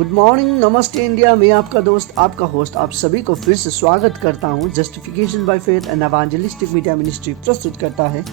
Good morning, नमस्ते India. मैं आपका दोस्त, आपका होस्ट, आप सभी को फिर से स्वागत करता हूं। Justification by faith and evangelistic media ministry प्रस्तुत करता है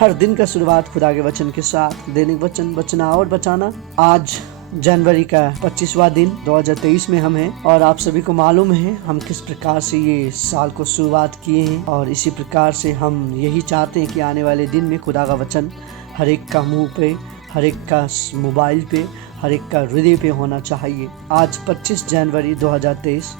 हर दिन का शुरुआत खुदा के वचन के साथ। दैनिक वचन, बचना और बचाना। आज जनवरी का 25वां दिन 2023 में हम हैं और आप सभी को मालूम है हम किस प्रकार से ये साल को शुरुआत किए हैं और इसी प्रकार से हम यही चाहते हैं कि आने वाले दिन में खुदा का वचन हर एक का मुंह पे, हर एक का मोबाइल पे, हर एक का हृदय पे होना चाहिए। आज 25 जनवरी 2023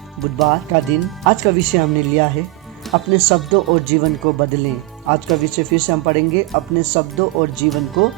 बुधवार का दिन। आज का विषय हमने लिया है अपने शब्दों और जीवन को बदलें। आज का विषय फिर से हम पढ़ेंगे, अपने शब्दों और जीवन को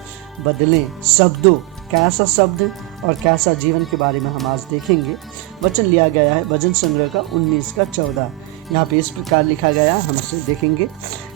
बदलें। शब्दों, कैसा शब्द और कैसा जीवन के बारे में हम आज देखेंगे। वचन लिया गया है भजन संग्रह का 19 का 14। यहाँ पे इस प्रकार लिखा गया, हम इसे देखेंगे।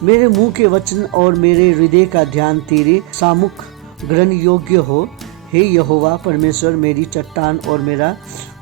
मेरे मुंह के वचन और मेरे हृदय का ध्यान तेरे सामुख ग्रहण योग्य हो, हे यहोवा परमेश्वर, मेरी चट्टान और मेरा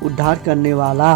उद्धार करने वाला।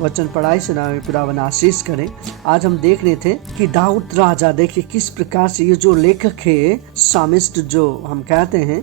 वचन पढ़ाई से नाम खुदावन आशीष करें। आज हम देख रहे थे कि दाऊद राजा, देखिए किस प्रकार से ये जो लेखक है, सामिस्ट जो हम कहते हैं,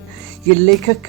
ये लेखक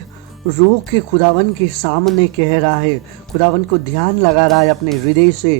रो के खुदावन के सामने कह रहा है, खुदावन को ध्यान लगा रहा है अपने हृदय से।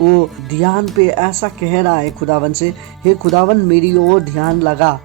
वो ध्यान पे ऐसा कह रहा है खुदावन से, हे खुदावन मेरी ओर ध्यान लगा,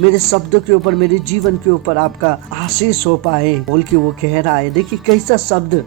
मेरे शब्दों के ऊपर, मेरे जीवन के ऊपर आपका आशीष हो पाए बोल के वो कह रहा है। देखिए कैसा शब्द,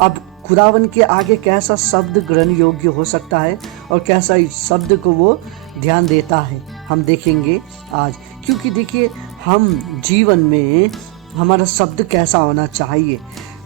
अब खुदावन के आगे कैसा शब्द ग्रहण योग्य हो सकता है और कैसा इस शब्द को वो ध्यान देता है, हम देखेंगे आज। क्योंकि देखिए हम जीवन में हमारा शब्द कैसा होना चाहिए,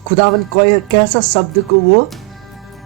खुदावन कैसा शब्द को वो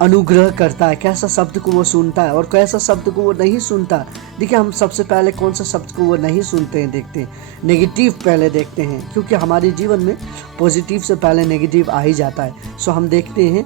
अनुग्रह करता है, कैसा शब्द को वो सुनता है और कैसा शब्द को वो नहीं सुनता। देखिए हम सबसे पहले कौन सा शब्द को वो नहीं सुनते हैं, देखते हैं नेगेटिव पहले देखते हैं, क्योंकि हमारे जीवन में पॉजिटिव से पहले नेगेटिव आ ही जाता है। सो हम देखते हैं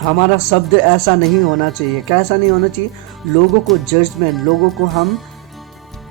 हमारा शब्द ऐसा नहीं होना चाहिए। कैसा नहीं होना चाहिए? लोगों को जजमेंट, लोगों को हम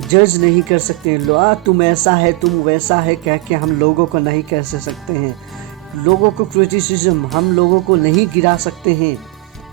जज नहीं कर सकते हैं। तुम ऐसा है, तुम वैसा है कह के हम लोगों को नहीं कह सकते हैं। लोगों को क्रिटिसिज्म, हम लोगों को नहीं गिरा सकते हैं।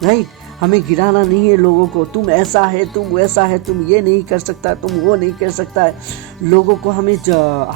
नहीं, हमें गिराना नहीं है लोगों को। तुम ऐसा है, तुम वैसा है, तुम ये नहीं कर सकता, तुम वो नहीं कर सकता है। लोगों को हमें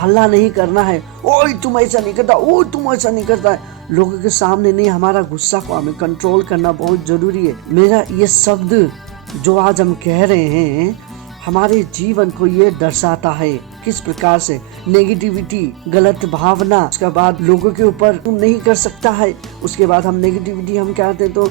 हल्ला नहीं करना है, ओए तुम ऐसा नहीं करता, ओ तुम ऐसा नहीं करता है। लोगों के सामने नहीं, हमारा गुस्सा को हमें कंट्रोल करना बहुत जरूरी है। मेरा ये शब्द जो आज हम कह रहे हैं हमारे जीवन को ये दर्शाता है किस प्रकार से नेगेटिविटी, गलत भावना, उसके बाद लोगों के ऊपर तुम नहीं कर सकता है, उसके बाद हम नेगेटिविटी हम कहते हैं तो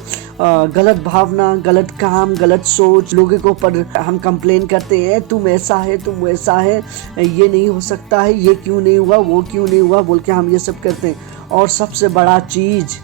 गलत भावना, गलत काम, गलत सोच, लोगों के ऊपर हम कंप्लेन करते हैं, तुम ऐसा है, तुम वैसा है, ये नहीं हो सकता है, ये क्यों नहीं हुआ, वो क्यों नहीं हुआ बोल के हम ये सब करते हैं। और सबसे बड़ा चीज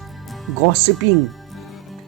गॉसिपिंग,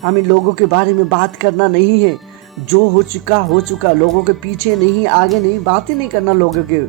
हमें लोगों के बारे में बात करना नहीं है। जो हो चुका, लोगों के पीछे नहीं, आगे नहीं, बात ही नहीं करना लोगों के,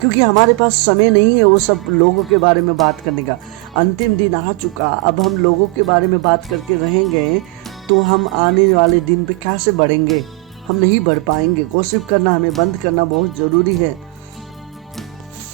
क्योंकि हमारे पास समय नहीं है वो सब लोगों के बारे में बात करने का। अंतिम दिन आ चुका, अब हम लोगों के बारे में बात करके रहेंगे तो हम आने वाले दिन पे कैसे बढ़ेंगे? हम नहीं बढ़ पाएंगे। गॉसिप करना हमें बंद करना बहुत ज़रूरी है।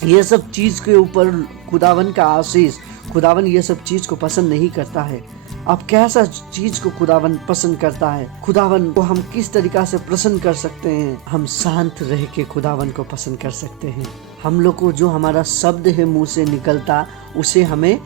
ये सब चीज़ के ऊपर खुदावन का आशीष, खुदावन ये सब चीज़ को पसंद नहीं करता है। अब कैसा चीज को खुदावन पसंद करता है? खुदावन को हम किस तरीका से प्रसन्न कर सकते हैं? हम शांत रह के खुदावन को पसंद कर सकते हैं। हम लोग को जो हमारा शब्द है मुंह से निकलता, उसे हमें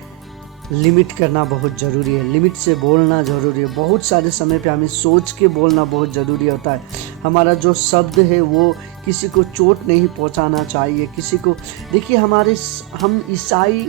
लिमिट करना बहुत जरूरी है। लिमिट से बोलना जरूरी है। बहुत सारे समय पे हमें सोच के बोलना बहुत जरूरी होता है। हमारा जो शब्द है वो किसी को चोट नहीं पहुंचाना चाहिए, किसी को। देखिए हम ईसाई,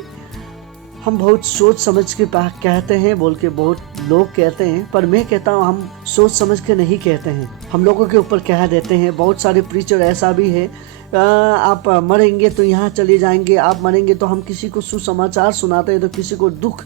हम बहुत सोच समझ के कहते हैं बोल के बहुत लोग कहते हैं, पर मैं कहता हूँ हम सोच समझ के नहीं कहते हैं, हम लोगों के ऊपर कह देते हैं। बहुत सारे प्रीचर ऐसा भी है, आप मरेंगे तो यहाँ चले जाएंगे, आप मरेंगे तो हम किसी को सुसमाचार सुनाते हैं तो किसी को दुख,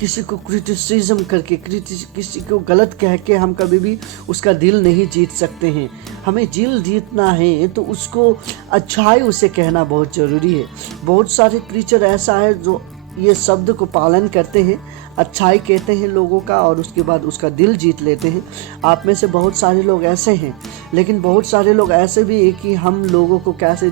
किसी को क्रिटिसिज्म करके, किसी को गलत कह के हम कभी भी उसका दिल नहीं जीत सकते हैं। हमें दिल जीतना है तो उसको अच्छाई उसे कहना बहुत ज़रूरी है। बहुत सारे प्रीचर ऐसा है जो ये शब्द को पालन करते हैं, अच्छाई कहते हैं लोगों का और उसके बाद उसका दिल जीत लेते हैं। आप में से बहुत सारे लोग ऐसे हैं, लेकिन बहुत सारे लोग ऐसे भी हैं कि हम लोगों को कैसे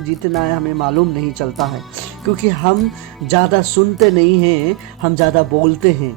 जीतना है हमें मालूम नहीं चलता है, क्योंकि हम ज़्यादा सुनते नहीं हैं, हम ज़्यादा बोलते हैं।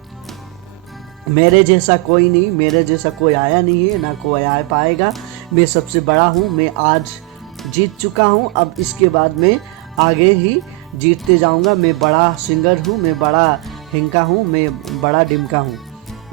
मेरे जैसा कोई नहीं, मेरे जैसा कोई आया नहीं है, ना कोई आ पाएगा। मैं सबसे बड़ा हूँ, मैं आज जीत चुका हूँ, अब इसके बाद मैं आगे ही जीतते जाऊंगा। मैं बड़ा सिंगर हूँ, मैं बड़ा हिंका हूँ, मैं बड़ा डिमका हूँ।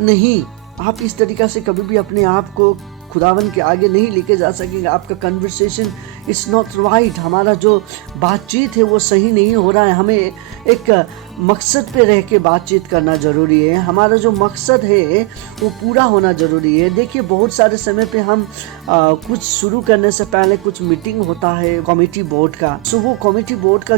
नहीं, आप इस तरीक़ा से कभी भी अपने आप को खुदावन के आगे नहीं लेके जा सकेंगे। आपका कन्वर्सेशन इज़ नॉट राइट, हमारा जो बातचीत है वो सही नहीं हो रहा है। हमें एक मकसद पे रह के बातचीत करना ज़रूरी है। हमारा जो मकसद है वो पूरा होना ज़रूरी है। देखिए, बहुत सारे समय पे हम कुछ शुरू करने से पहले कुछ मीटिंग होता है कमेटी बोर्ड का। सो वो कमेटी बोर्ड का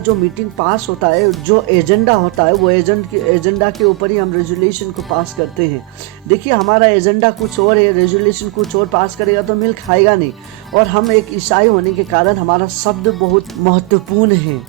जो मीटिंग पास होता है, जो एजेंडा होता है, वो एजेंडा के ऊपर ही हम रेजोल्यूशन को पास करते हैं। देखिए, हमारा एजेंडा कुछ और है, रेजोल्यूशन कुछ और पास करेगा तो मिल खाएगा नहीं। और हम एक ईसाई होने के कारण हमारा शब्द बहुत महत्वपूर्ण है।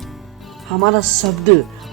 हमारा शब्द,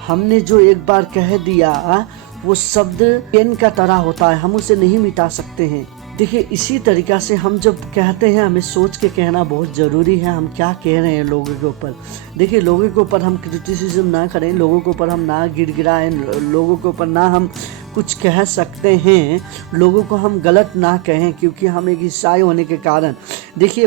हमने जो एक बार कह दिया, वो शब्द पेन का तरह होता है, हम उसे नहीं मिटा सकते हैं। देखिए, इसी तरीक़ा से हम जब कहते हैं, हमें सोच के कहना बहुत ज़रूरी है। हम क्या कह रहे हैं लोगों के ऊपर। देखिए, लोगों के ऊपर हम क्रिटिसिज्म ना करें, लोगों के ऊपर हम ना गिड़गिड़ाएं, लोगों के ऊपर ना हम कुछ कह सकते हैं, लोगों को हम गलत ना कहें, क्योंकि हम एक ईसाई होने के कारण। देखिए,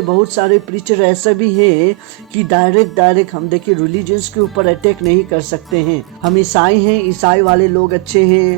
बहुत सारे प्रीचर ऐसे भी हैं कि डायरेक्ट हम देखिए रिलीजन्स के ऊपर अटैक नहीं कर सकते हैं। हम ईसाई हैं, ईसाई वाले लोग अच्छे हैं,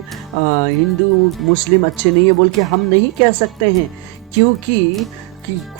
हिंदू मुस्लिम अच्छे नहीं है बोल के हम नहीं कह सकते हैं, क्योंकि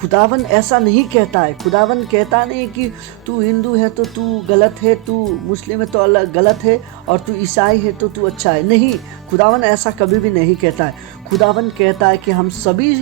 खुदावन ऐसा नहीं कहता है। खुदावन कहता नहीं कि तू हिंदू है तो तू गलत है, तू मुस्लिम है तो अलग गलत है, और तू ईसाई है तो तू अच्छा है। नहीं, खुदावन ऐसा कभी भी नहीं कहता है। खुदावन कहता है कि हम सभी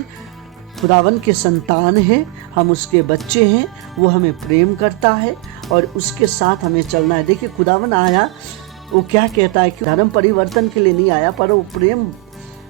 खुदावन के संतान हैं, हम उसके बच्चे हैं, वो हमें प्रेम करता है और उसके साथ हमें चलना है। देखिए, खुदावन आया, वो क्या कहता है कि धर्म परिवर्तन के लिए नहीं आया, पर वो प्रेम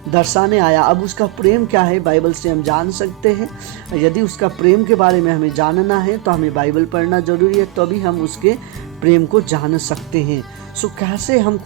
दर्शाने आया। अब उसका प्रेम क्या है, बाइबल से हम जान सकते हैं। यदि उसका प्रेम के बारे में हमें जानना है तो हमें बाइबल पढ़ना ज़रूरी है, तभी हम उसके प्रेम को जान सकते हैं। सो कैसे हम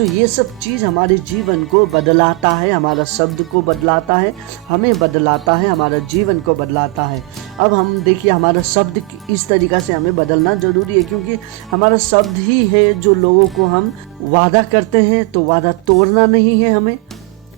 ये सब चीज़ हमारे जीवन को बदलाता है, हमारा शब्द को बदलाता है, हमें बदलाता है, हमारा जीवन को बदलाता है। अब हम देखिए, हमारा शब्द इस तरीक़ा से हमें बदलना ज़रूरी है, क्योंकि हमारा शब्द ही है जो लोगों को हम वादा करते हैं, तो वादा तोड़ना नहीं है हमें।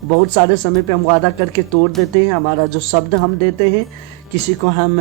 बहुत सारे समय पे हम वादा करके तोड़ देते हैं। हमारा जो शब्द हम देते हैं, किसी को हम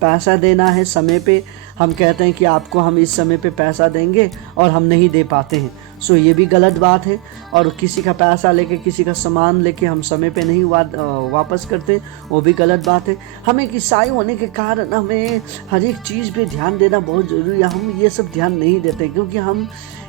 पैसा देना है समय पे, हम कहते हैं कि आपको हम इस समय पे पैसा देंगे और हम नहीं दे पाते हैं। सो ये भी गलत बात है। और किसी का पैसा लेके, किसी का सामान लेके हम समय पे नहीं वापस करते, वो भी गलत बात है। हम एक ईसाई होने के कारण हमें हर एक चीज़ पे ध्यान देना बहुत ज़रूरी है। हम ये सब ध्यान नहीं देते, क्योंकि हम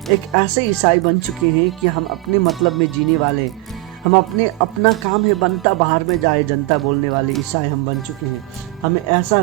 एक ऐसे ईसाई बन चुके हैं कि हम अपने मतलब में जीने वाले, हम अपना काम है बनता बाहर में जाए जनता बोलने वाले ईसाई हम बन चुके हैं। हमें ऐसा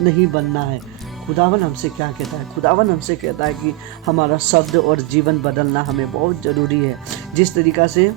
नहीं बनना है। खुदावन हमसे क्या कहता है? खुदावन हमसे कहता है कि हमारा शब्द और जीवन बदलना हमें बहुत ज़रूरी है। जिस तरीक़ा से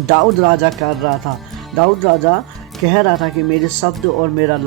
दाऊद राजा कर रहा था, दाऊद राजा कह रहा था कि मेरे शब्द और मेरा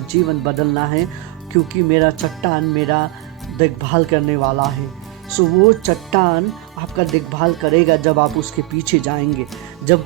जीवन बदलना है, क्योंकि मेरा चट्टान मेरा देखभाल करने वाला है। सो वो चट्टान आपका देखभाल करेगा जब आप उसके पीछे जाएंगे। जब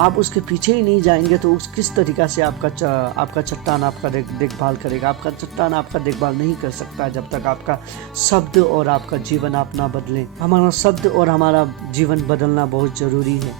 आप उसके पीछे ही नहीं जाएंगे तो किस तरीक़ा से आपका चट्टान आपका देखभाल करेगा? आपका चट्टान आपका देखभाल नहीं कर सकता जब तक आपका शब्द और आपका जीवन आप ना बदलें। हमारा शब्द और हमारा जीवन बदलना बहुत ज़रूरी है,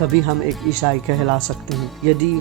तभी हम एक ईसाई कहला सकते हैं। यदि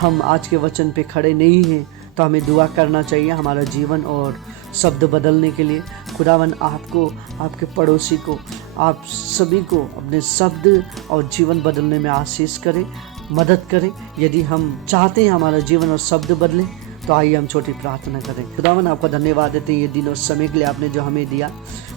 हम आज के वचन पे खड़े नहीं हैं तो हमें दुआ करना चाहिए हमारा जीवन और शब्द बदलने के लिए। खुदावन आपको, आपके पड़ोसी को, आप सभी को अपने शब्द और जीवन बदलने में आशीष करें, मदद करें। यदि हम चाहते हैं हमारा जीवन और शब्द बदलें तो आइए हम छोटी प्रार्थना करें। खुदावन आपका धन्यवाद देते हैं ये दिन और समय के लिए आपने जो हमें दिया।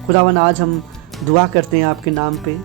खुदावन आज हम दुआ करते हैं आपके नाम पे।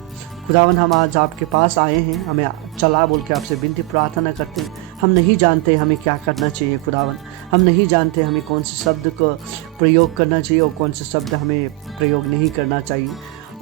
खुदावन हम आज आपके पास आए हैं, हमें चला बोल के आपसे विनती प्रार्थना करते हैं। हम नहीं जानते हमें क्या करना चाहिए खुदावन, हम नहीं जानते हमें कौन से शब्द को प्रयोग करना चाहिए और कौन से शब्द हमें प्रयोग नहीं करना चाहिए।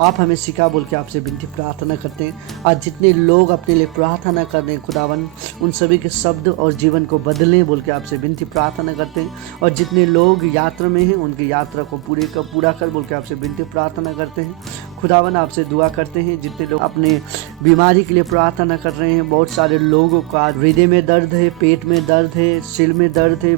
आप हमें सिखा बोल के आपसे विनती प्रार्थना करते हैं। आज जितने लोग अपने लिए प्रार्थना कर रहे हैं खुदावन, उन सभी के शब्द और जीवन को बदलें बोल के आपसे विनती प्रार्थना करते हैं। और जितने लोग यात्रा में हैं उनकी यात्रा को पूरा कर बोल के आपसे विनती प्रार्थना करते हैं। खुदावन आपसे दुआ करते हैं, जितने लोग अपने बीमारी के लिए प्रार्थना कर रहे हैं, बहुत सारे लोगों का हृदय में दर्द है, पेट में दर्द है, सिर में दर्द है,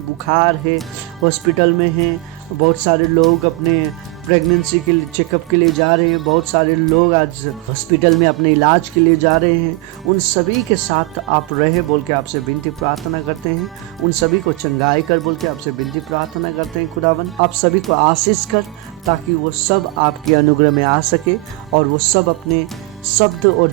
बुखार है, हॉस्पिटल में हैं। बहुत सारे लोग अपने प्रेगनेंसी के लिए चेकअप के लिए जा रहे हैं, बहुत सारे लोग आज हॉस्पिटल में अपने इलाज के लिए जा रहे हैं। उन सभी के साथ आप रहे बोल के आपसे विनती प्रार्थना करते हैं। उन सभी को चंगाई कर बोल के आपसे विनती प्रार्थना करते हैं। खुदावन आप सभी को आशीष कर, ताकि वो सब आपके अनुग्रह में आ सके और वो सब अपने शब्द और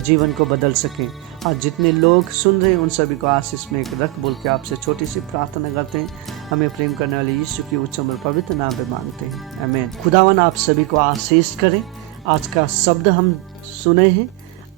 जीवन को बदल सकें। आज जितने लोग सुन रहे हैं उन सभी को आशीष में एक रख बोल के आपसे छोटी सी प्रार्थना करते हैं। हमें प्रेम करने वाले यीशु की उच्च और पवित्र नाम पे मांगते हैं, आमीन। खुदावन आप सभी को आशीष करें। आज का शब्द हम सुने हैं।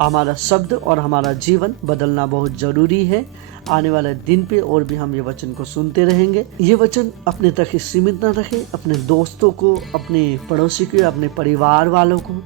हमारा शब्द और हमारा जीवन बदलना बहुत जरूरी है। आने वाले दिन पे और भी हम ये वचन को सुनते रहेंगे। ये वचन अपने तक ही सीमित न रखें, अपने दोस्तों को, अपने पड़ोसी को, अपने परिवार वालों को,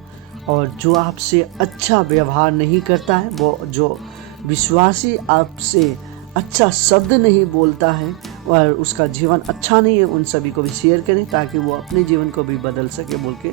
और जो आपसे अच्छा व्यवहार नहीं करता है, वो जो विश्वासी आपसे अच्छा शब्द नहीं बोलता है और उसका जीवन अच्छा नहीं है, उन सभी को भी शेयर करें ताकि वो अपने जीवन को भी बदल सके बोल के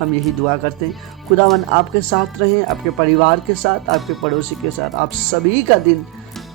हम यही दुआ करते हैं। खुदावन आपके साथ रहें, आपके परिवार के साथ, आपके पड़ोसी के साथ। आप सभी का दिन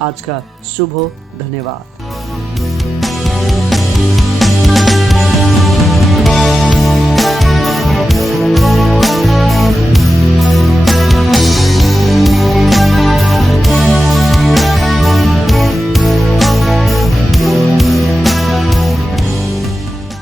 आज का शुभ हो। धन्यवाद।